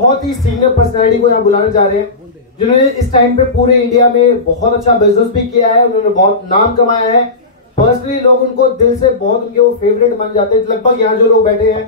बहुत ही senior personality को यहाँ बुलाने जा रहे हैं, जिन्होंने इस टाइम पे पूरे इंडिया में बहुत अच्छा बिजनेस भी किया है, उन्होंने बहुत नाम कमाया है। पर्सनली लोग उनको दिल से बहुत उनके वो फेवरेट मान जाते हैं। लगभग यहाँ जो लोग बैठे हैं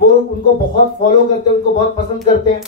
वो उनको बहुत फॉलो करते हैं, उनको बहुत पसंद करते हैं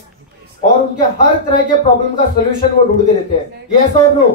और उनके हर तरह के प्रॉब्लम का सोल्यूशन वो ढूंढ के देते हैं। यस और नो?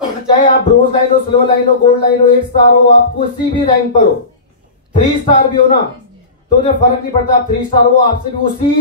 चाहे आप ब्रोंज लाइन हो, सिल्वर लाइन हो, गोल्ड लाइन हो, 8 स्टार हो, आप किसी भी रैंक पर हो, 3 स्टार भी हो ना, तो उन्हें फर्क नहीं पड़ता। आप 3 स्टार हो, आपसे भी उसी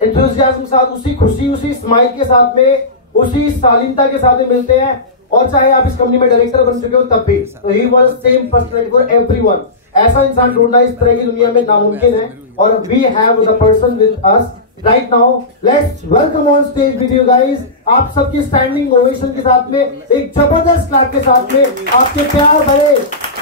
एंथुसियाज्म के साथ, उसी खुशी, उसी स्माइल के साथ में, उसी शालीनता के साथ में मिलते हैं। और चाहे आप इस कंपनी में डायरेक्टर बन चुके हो तब भी, तो he was same personality for everyone. ऐसा इंसान ढूंढना इस तरह की दुनिया में नामुमकिन है और we have the person with us right now. Let's welcome on stage with you guys. आप सबकी स्टैंडिंग ओवेशन के साथ में, एक जबरदस्त क्लैप के साथ में, आपके प्यार भरे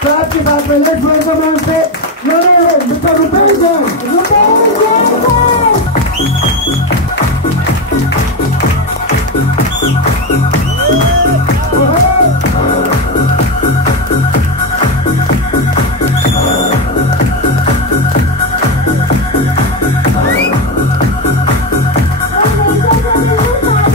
क्लैप के साथ में, let's welcome on stage mister Rupesh Jain.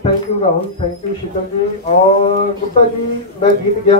Thank you Rahul, thank you Sheetal ji और गुप्ता जी। मैं जीत गया।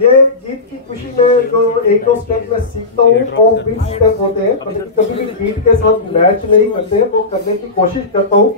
ये जीत की खुशी में जो 1-2 स्टेप मैं सीखता हूँ और बीट स्टेप होते हैं, कभी भी बीट के साथ मैच नहीं करते, वो करने की कोशिश करता हूँ।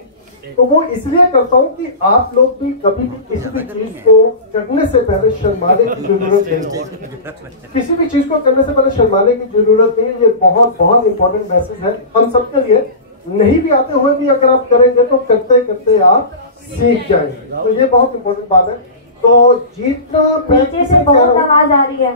तो वो इसलिए करता हूँ कि आप लोग भी कभी भी किसी भी चीज को करने से पहले शर्माने की जरूरत नहीं है। किसी भी चीज को करने से पहले शर्माने की जरूरत नहीं है। ये बहुत बहुत इंपॉर्टेंट मैसेज है हम सबके लिए। नहीं भी आते हुए भी अगर आप करेंगे तो करते करते आप सीख जाएंगे। तो ये बहुत इंपॉर्टेंट बात है। तो जीतना, पीछे से बहुत आवाज आ रही है,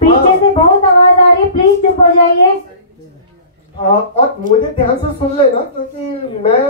पीछे से बहुत आवाज आ रही है, प्लीज चुप हो जाइए। और मुझे ध्यान से सुन लेना, क्योंकि मैं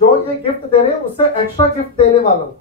जो ये गिफ्ट दे रहे हैं उससे एक्स्ट्रा गिफ्ट देने वाला हूँ।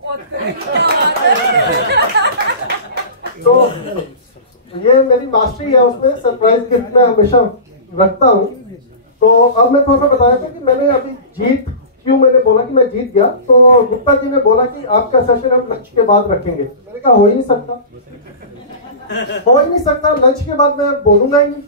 तो ये मेरी मास्टरी है, उसमें सरप्राइज गिफ्ट मैं हमेशा रखता हूँ। तो अब मैं थोड़ा सा बताया था कि मैंने अभी जीत क्यों, मैंने बोला कि मैं जीत गया। तो गुप्ता जी ने बोला कि आपका सेशन हम लंच के बाद रखेंगे। मैंने कहा हो ही नहीं सकता, हो ही नहीं सकता, लंच के बाद मैं बोलूंगा ही नहीं।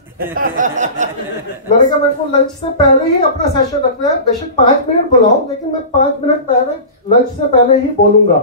मैंने कहा मेरे को लंच से पहले ही अपना सेशन रखना है। बेशक 5 मिनट बुलाओ, लेकिन मैं 5 मिनट पहले, लंच से पहले ही बोलूंगा।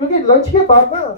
क्योंकि लंच के बाद ना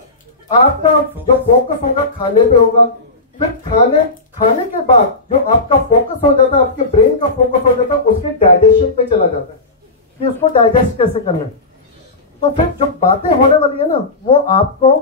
आपका जो फोकस होगा खाने पे होगा, फिर खाने के बाद जो आपका फोकस हो जाता है, आपके ब्रेन का फोकस हो जाता है उसके डाइजेशन पे चला जाता है कि उसको डाइजेस्ट कैसे करना है। तो फिर जो बातें होने वाली है ना, वो आपको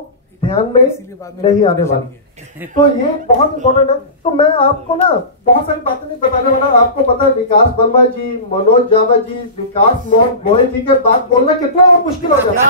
ध्यान में नहीं आने वाली। तो ये बहुत इंपॉर्टेंट है। तो मैं आपको ना बहुत सारी बातें नहीं बताने वाला। आपको पता है विकास वर्मा जी, मनोज जावा जी, विकास मोहन गोयल जी के बाद बोलना कितना और मुश्किल हो जाता है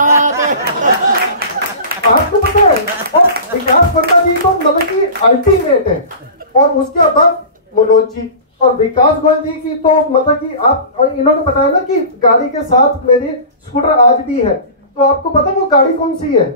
आपको पता है। और विकास वर्मा जी तो मतलब कि अल्टीमेट है, और उसके बाद मनोज जी और विकास गोयल जी की तो मतलब कि आप, इन्होंने बताया ना कि गाड़ी के साथ मेरी स्कूटर आज भी है। तो आपको पता है वो गाड़ी कौन सी है?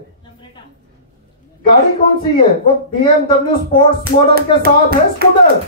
गाड़ी कौन सी है? वो BMW स्पोर्ट्स मॉडल के साथ है स्कूटर।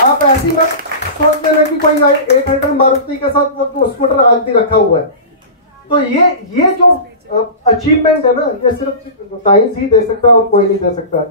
आप ऐसी मत सोच लेना कि कोई 800 मारुति के साथ वो स्कूटर आज भी रखा हुआ है। तो ये जो अचीवमेंट है ना, ये सिर्फ साइंस ही दे सकता है और कोई नहीं दे सकता है।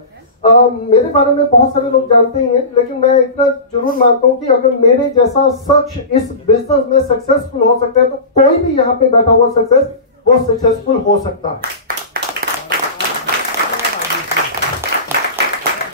मेरे बारे में बहुत सारे लोग जानते ही हैं, लेकिन मैं इतना जरूर मानता हूं कि अगर मेरे जैसा शख्स इस बिजनेस में सक्सेसफुल हो सकता है तो कोई भी यहाँ पे बैठा हुआ वो सक्सेसफुल हो सकता है।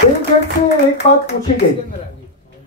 बिल गेट्स से एक बात पूछी गई।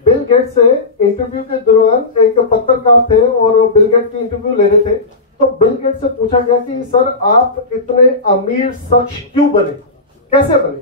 बिल गेट्स से इंटरव्यू के दौरान एक पत्रकार थे और बिल गेट्स की इंटरव्यू ले रहे थे। तो बिल गेट्स से पूछा गया कि सर आप इतने अमीर शख्स क्यों बने, कैसे बने?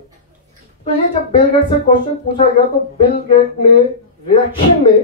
तो ये जब बिल गेट्स से क्वेश्चन पूछा गया तो बिल गेट्स ने रिएक्शन में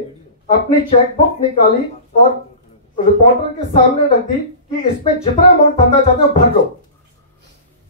अपनी चेकबुक निकाली और रिपोर्टर के सामने रख दी कि इसमें जितना अमाउंट भरना चाहते हो भर लो।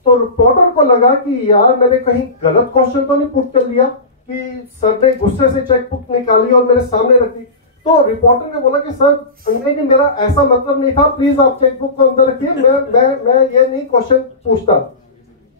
तो रिपोर्टर को लगा कि यार मैंने कहीं गलत क्वेश्चन तो नहीं पुट कर लिया कि सर ने गुस्से से चेकबुक निकाली और मेरे सामने रख दी। तो रिपोर्टर ने बोला कि सर नहीं, मेरा ऐसा मतलब नहीं था, प्लीज आप चेकबुक को अंदर रखिए, मैं ये नहीं क्वेश्चन पूछता।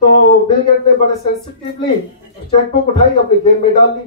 तो बिल गेट्स ने बड़े सेंसिटिवली चेकबुक उठाई, अपनी जेब में डाल ली।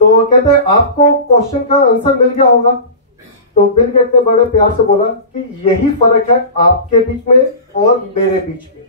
तो कहते हैं आपको क्वेश्चन का आंसर मिल गया होगा। तो बिल गेट्स ने बड़े प्यार से बोला कि यही फर्क है आपके बीच में और मेरे बीच में।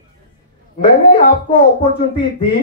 मैंने आपको अपॉर्चुनिटी दी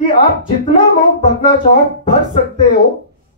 कि आप जितना अमाउंट भरना चाहो भर सकते हो,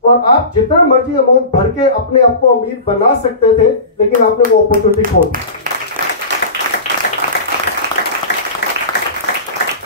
और आप जितना मर्जी अमाउंट भर के अपने आप को अमीर बना सकते थे, लेकिन आपने वो अपॉर्चुनिटी खो दी।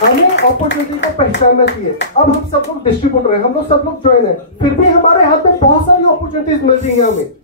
हमें अपॉर्चुनिटी को पहचानना चाहिए। अब हम सब लोग डिस्ट्रीब्यूटर हैं, हम लोग सब लोग ज्वाइन है, फिर भी हमारे हाथ में बहुत सारी अपॉर्चुनिटीज मिल रही हैं, हमें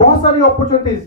बहुत सारी अपॉर्चुनिटीज।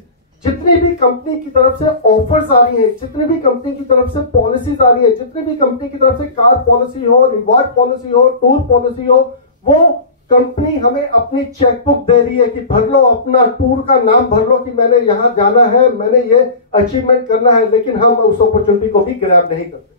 जितनी भी कंपनी की तरफ से ऑफर्स आ रही है, जितनी भी कंपनी की तरफ से पॉलिसीज आ रही है, जितनी भी कंपनी की तरफ से कार पॉलिसी हो, रिवॉर्ड पॉलिसी हो, टूर पॉलिसी हो, वो कंपनी हमें अपनी चेकबुक दे रही है कि भर लो, अपना टूर का नाम भर लो कि मैंने यहां जाना है, मैंने ये अचीवमेंट करना है, लेकिन हम उस अपॉर्चुनिटी को भी ग्रैब नहीं करते।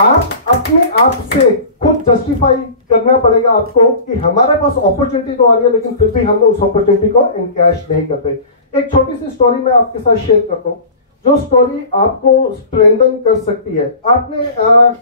आप अपने आप से खुद जस्टिफाई करना पड़ेगा आपको कि हमारे पास अपॉर्चुनिटी तो आ रही है, लेकिन फिर भी हम उस अपॉर्चुनिटी को एनकैश नहीं करते। एक छोटी सी स्टोरी मैं आपके साथ शेयर करता हूं, जो स्टोरी आपको स्ट्रेंथन कर सकती है। आपने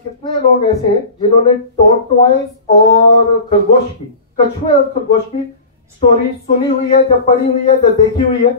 कितने लोग ऐसे हैं जिन्होंने टॉर्टॉइस और खरगोश की, कछुए और खरगोश की स्टोरी सुनी हुई है, जब पढ़ी हुई है, जब देखी हुई है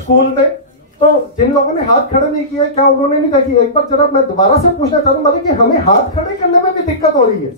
स्कूल में? तो जिन लोगों ने हाथ खड़े नहीं किए, क्या उन्होंने नहीं देखी? एक बार जरा मैं दोबारा से पूछना चाहता हूं, मतलब कि हमें हाथ खड़े करने में भी दिक्कत हो रही है,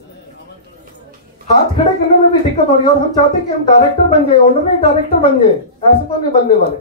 हाथ खड़े करने में भी दिक्कत हो रही है, और हम चाहते हैं कि हम डायरेक्टर बन जाए, ऑनरी डायरेक्टर बन जाए। ऐसे तो नहीं बनने वाले।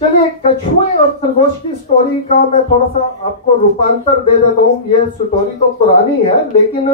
चलिए, कछुए और खरगोश की स्टोरी का मैं थोड़ा सा आपको रूपांतर दे देता हूँ। ये स्टोरी तो पुरानी है, लेकिन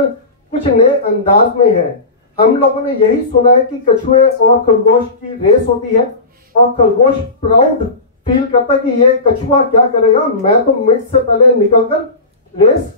कुछ नए अंदाज में है। हम लोगों ने यही सुना है कि कछुए और खरगोश की रेस होती है, और खरगोश प्राउड फील करता है कि ये कछुआ क्या करेगा, मैं तो मिनट से पहले निकलकर रेस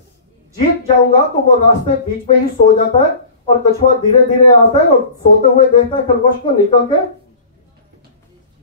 जीत जाऊंगा। तो वो रास्ते बीच में ही सो जाता है, और कछुआ धीरे धीरे आता है और सोते हुए देखता है खरगोश को, निकल के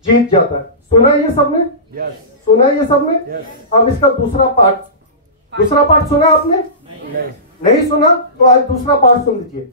जीत जाता है। सुना है ये सबने? सुना है ये सबने? अब इसका दूसरा पार्ट सुना आपने? नहीं सुना? तो आज दूसरा पार्ट सुन लीजिए।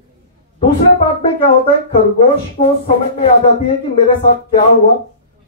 दूसरे पार्ट में क्या होता है, खरगोश को समझ में आ जाती है कि मेरे साथ क्या हुआ,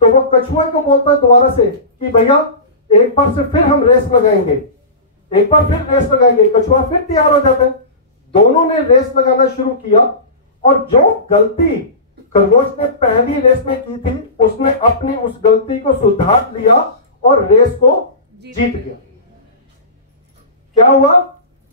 तो वो कछुए को बोलता है दोबारा से कि भैया एक बार से फिर हम रेस लगाएंगे, एक बार फिर रेस लगाएंगे। कछुआ फिर तैयार हो जाता है, दोनों ने रेस लगाना शुरू किया, और जो गलती खरगोश ने पहली रेस में की थी, उसने अपनी उस गलती को सुधार लिया और रेस को जीत गया। क्या हुआ?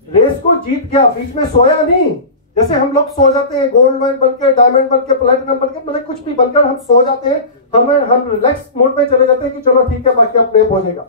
रेस को जीत गया, बीच में सोया नहीं। जैसे हम लोग सो जाते हैं, गोल्ड मैन बनके, डायमंड बनके, प्लेटिनम बनके, मतलब कुछ भी बनकर हम सो जाते हैं, हम रिलैक्स मोड में चले जाते हैं कि चलो ठीक है, बाकी अपने हो जाएगा।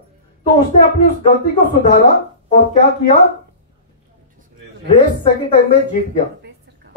तो उसने अपनी उस गलती को सुधारा और क्या किया, रेस सेकंड टाइम में जीत गया।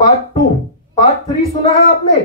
पार्ट 2, पार्ट 3 सुना है आपने?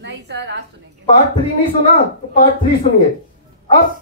नहीं सर, आज सुनेंगे। पार्ट 3 नहीं सुना? तो पार्ट 3 सुनिए। अब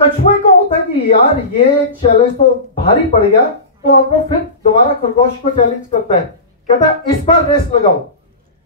कछुए को होता है कि यार ये चैलेंज तो भारी पड़ गया, तो अब वो फिर दोबारा खरगोश को चैलेंज करता है, कहता है इस बार रेस लगाओ,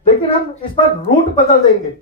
लेकिन हम इस बार रूट बदल देंगे,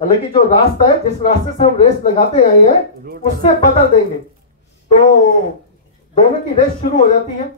मतलब कि जो रास्ता है, जिस रास्ते से हम रेस लगाते आए हैं, उससे बदल देंगे। तो दोनों की रेस शुरू हो जाती है,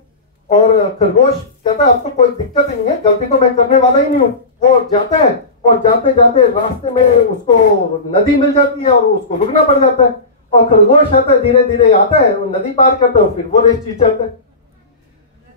और खरगोश कहता है अब तो कोई दिक्कत नहीं है, गलती तो मैं करने वाला ही नहीं हूं। वो जाता है, और जाते जाते रास्ते में उसको नदी मिल जाती है, और उसको रुकना पड़ जाता है, और खरगोश आता है, धीरे धीरे आता है, नदी पार करता है, फिर वो रेस जीत जाता है।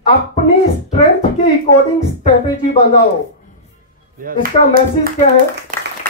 अपनी स्ट्रेंथ के अकॉर्डिंग स्ट्रेटेजी बनाओ। इसका मैसेज क्या है?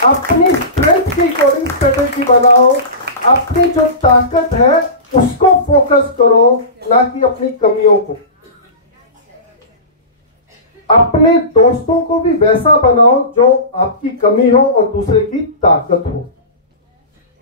अपनी स्ट्रेंथ के अकॉर्डिंग स्ट्रेटेजी बनाओ। अपनी जो ताकत है उसको फोकस करो, ना कि अपनी कमियों को। अपने दोस्तों को भी वैसा बनाओ जो आपकी कमी हो और दूसरे की ताकत हो।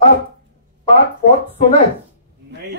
अब पार्ट 4 सुना है? नहीं।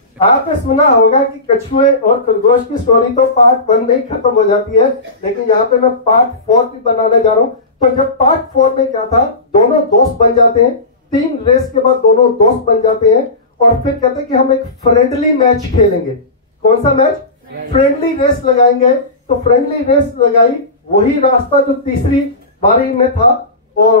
आपने सुना होगा कि कछुए और खरगोश की स्टोरी तो पार्ट 1 में ही खत्म हो जाती है, लेकिन यहाँ पे मैं पार्ट 4 भी बनाने जा रहा हूं। तो जब पार्ट 4 में क्या था, दोनों दोस्त बन जाते हैं, 3 रेस के बाद दोनों दोस्त बन जाते हैं, और फिर कहते हैं कि हम एक फ्रेंडली मैच खेलेंगे। कौन सा मैच? फ्रेंडली रेस लगाएंगे। तो फ्रेंडली रेस लगाई, वही रास्ता जो तीसरी बारी में था, और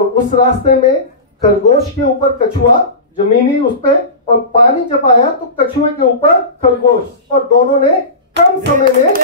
उस रास्ते में खरगोश के ऊपर कछुआ जमीनी उस पे, और पानी जब आया तो कछुए के ऊपर खरगोश, और दोनों ने कम समय में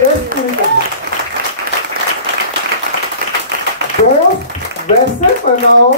रेस पूरी कर दी। दोस्त वैसे बनाओ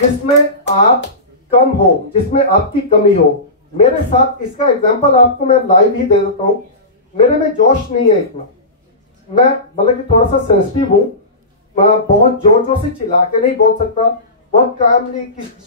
जिसमें आप कम हो, जिसमें आपकी कमी हो। मेरे साथ इसका एग्जांपल आपको मैं लाइव ही दे देता हूं। मेरे में जोश नहीं है इतना, मैं मतलब कि थोड़ा सा सेंसिटिव हूँ, बहुत जोर जोर से चिल्ला के नहीं बोल सकता, बहुत कामली,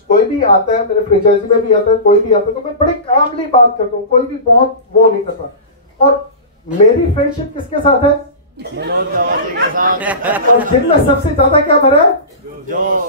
कोई भी आता है मेरे फ्रेंचाइजी में भी आता है, कोई भी आता है तो मैं बड़े कामली बात करता हूँ, कोई भी बहुत वो नहीं करता। और मेरी फ्रेंडशिप किसके साथ है? मनोज दवाजी के साथ। और जिनमें सबसे ज्यादा क्या भरा है?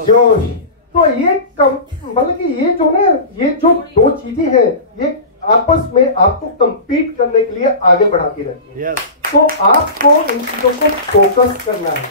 जोश। तो ये मतलब कि ये जो ना, ये जो दो चीजें हैं ये आपस में आपको कंपीट करने के लिए आगे बढ़ाती रहती है। तो आपको इन चीजों को फोकस करना है।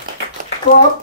तो आप,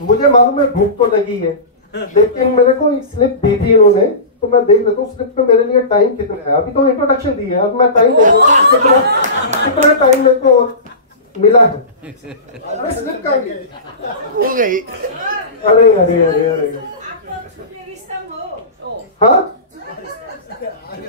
मुझे मालूम है भूख तो लगी है, लेकिन मेरे को एक स्लिप दी थी इन्होंने, तो मैं देख लेता हूँ स्लिप पे मेरे लिए टाइम कितना है। अभी तो इंट्रोडक्शन दी है, अब मैं टाइम देख लेता हूँ कितना टाइम मेरे को मिला है। अरे स्लिप कहाँ गई? हो गई। अरे अरे अरे अरे, हाँ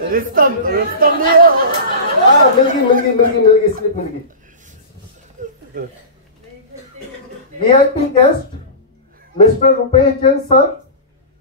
रिस्तम नहीं हो। हाँ, मिल गई स्लिप मिल गई। VIP guest mister Rupesh Jain sir,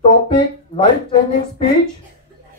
topic life changing speech,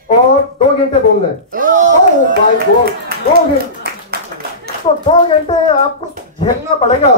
और 2 घंटे बोलना है। ओह माय गॉड, 2 घंटे, तो 2 घंटे आपको झेलना पड़ेगा।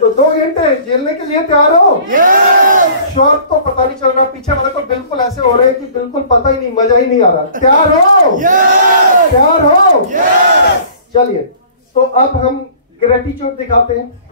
तो 2 घंटे झेलने के लिए तैयार हो? श्योर? तो पता नहीं चल रहा, पीछे वाले तो बिल्कुल ऐसे हो रहे हैं कि बिल्कुल पता ही नहीं, मजा ही नहीं आ रहा। तैयार हो? तैयार हो? चलिए, तो अब हम ग्रेटिट्यूड दिखाते हैं,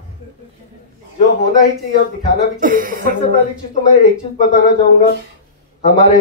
जो होना ही चाहिए और दिखाना भी चाहिए। तो सबसे पहली चीज तो मैं एक चीज बताना चाहूंगा, हमारे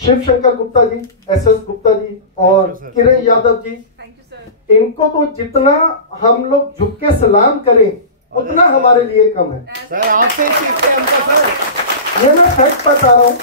शिव शंकर गुप्ता जी, SS गुप्ता जी और Kiran Yadav ji, thank you sir. इनको तो जितना हम लोग झुक के सलाम करें उतना हमारे लिए कम है। सर आपसे सीखते हैं हमको सर। ये मैं फैक्ट बता रहा हूँ,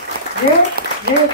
ये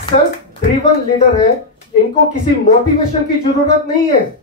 सेल्फ ड्रीवन लीडर है। इनको किसी मोटिवेशन की जरूरत नहीं है,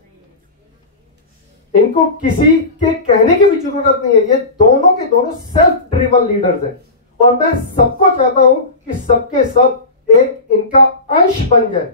इनको किसी के कहने की भी जरूरत नहीं है। ये दोनों के दोनों सेल्फ ड्रीवन लीडर्स हैं। और मैं सबको चाहता हूं कि सबके सब एक इनका अंश बन जाए।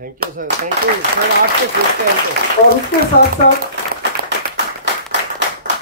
Thank you sir, thank you sir, आपसे सीखते हैं। और उसके साथ साथ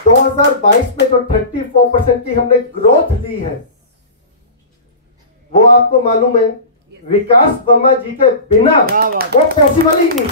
2022 में जो 34% की हमने ग्रोथ ली है, वो आपको मालूम है विकास वर्मा जी के बिना वो पॉसिबल ही नहीं।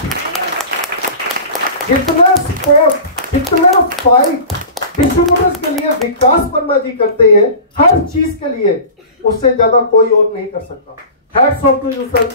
जितना सपोर्ट, जितना फाइट डिस्ट्रीब्यूटर्स के लिए विकास वर्मा जी करते हैं हर चीज के लिए, उससे ज्यादा कोई और नहीं कर सकता। Hats off to you sir.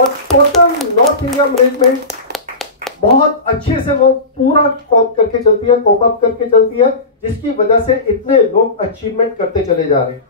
और टोटल नॉर्थ इंडिया मैनेजमेंट बहुत अच्छे से वो पूरा कॉप करके चलती है, कॉप अप करके चलती है, जिसकी वजह से इतने लोग अचीवमेंट करते चले जा रहे हैं।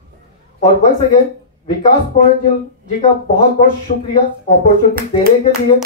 और वंस अगेन विकास पॉइंट जी का बहुत बहुत शुक्रिया अपॉर्चुनिटी देने के लिए।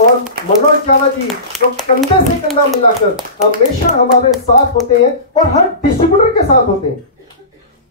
और मनोज जावा जी जो कंधे से कंधा मिलाकर हमेशा हमारे साथ होते हैं और हर डिस्ट्रीब्यूटर के साथ होते हैं।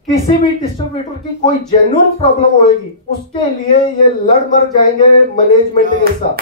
किसी भी डिस्ट्रीब्यूटर की कोई जेन्युइन प्रॉब्लम होगी उसके लिए ये लड़ मर जाएंगे मैनेजमेंट के साथ,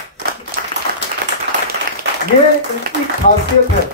ये इनकी खासियत है।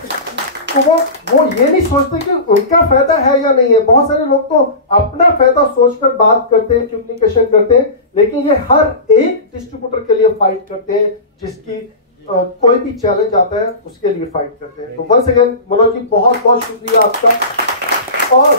तो वो ये नहीं सोचते कि उनका फायदा है या नहीं है। बहुत सारे लोग तो अपना फायदा सोचकर बात करते हैं, कम्युनिकेशन करते हैं, लेकिन ये हर एक डिस्ट्रीब्यूटर के लिए फाइट करते हैं, जिसकी कोई भी चैलेंज आता है उसके लिए फाइट करते हैं। तो वंस अगेन मनोज जी बहुत बहुत शुक्रिया आपका। और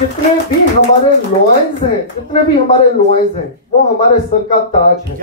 जितने भी हमारे लॉयंस हैं, वो हमारे सर का ताज है।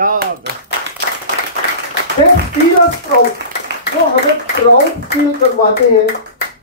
वो हमें प्राउड फील करवाते हैं।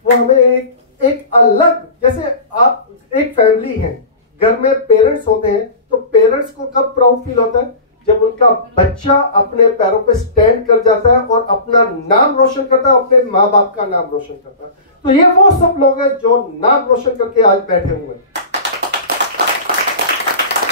वो हमें एक अलग, जैसे आप एक फैमिली है, घर में पेरेंट्स होते हैं, तो पेरेंट्स को कब प्राउड फील होता है? जब उनका बच्चा अपने पैरों पे स्टैंड कर जाता है और अपना नाम रोशन करता है, अपने माँ बाप का नाम रोशन करता है। तो ये वो सब लोग हैं जो नाम रोशन करके आज बैठे हुए हैं।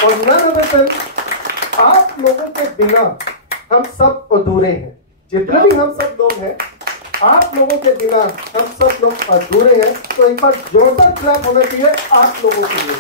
और नन अदर देन, आप लोगों के बिना हम सब अधूरे हैं। जितने भी हम सब लोग हैं, आप लोगों के बिना हम सब लोग अधूरे हैं। तो एक बार जोरदार क्लैप होना चाहिए आप लोगों के लिए।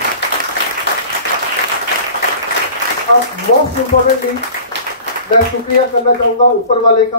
अब मोस्ट इंपॉर्टेंटली मैं शुक्रिया करना चाहूंगा ऊपर वाले का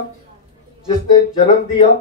जिसने जन्म दिया,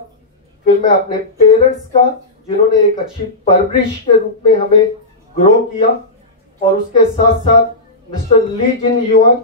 फिर मैं अपने पेरेंट्स का जिन्होंने एक अच्छी परवरिश के रूप में हमें ग्रो किया, और उसके साथ साथ मिस्टर ली जिन युआन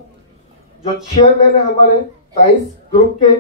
जो चेयरमैन है हमारे टाइम्स ग्रुप के,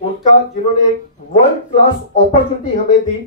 उनका जिन्होंने एक वर्ल्ड क्लास अपॉर्चुनिटी हमें दी,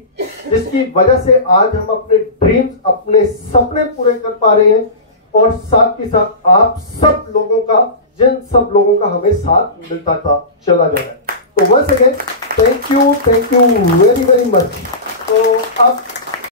जिसकी वजह से आज हम अपने ड्रीम्स, अपने सपने पूरे कर पा रहे हैं। और साथ ही साथ आप सब लोगों का, जिन सब लोगों का हमें साथ मिलता था चला जा रहा है। तो once again thank you very very much. तो अब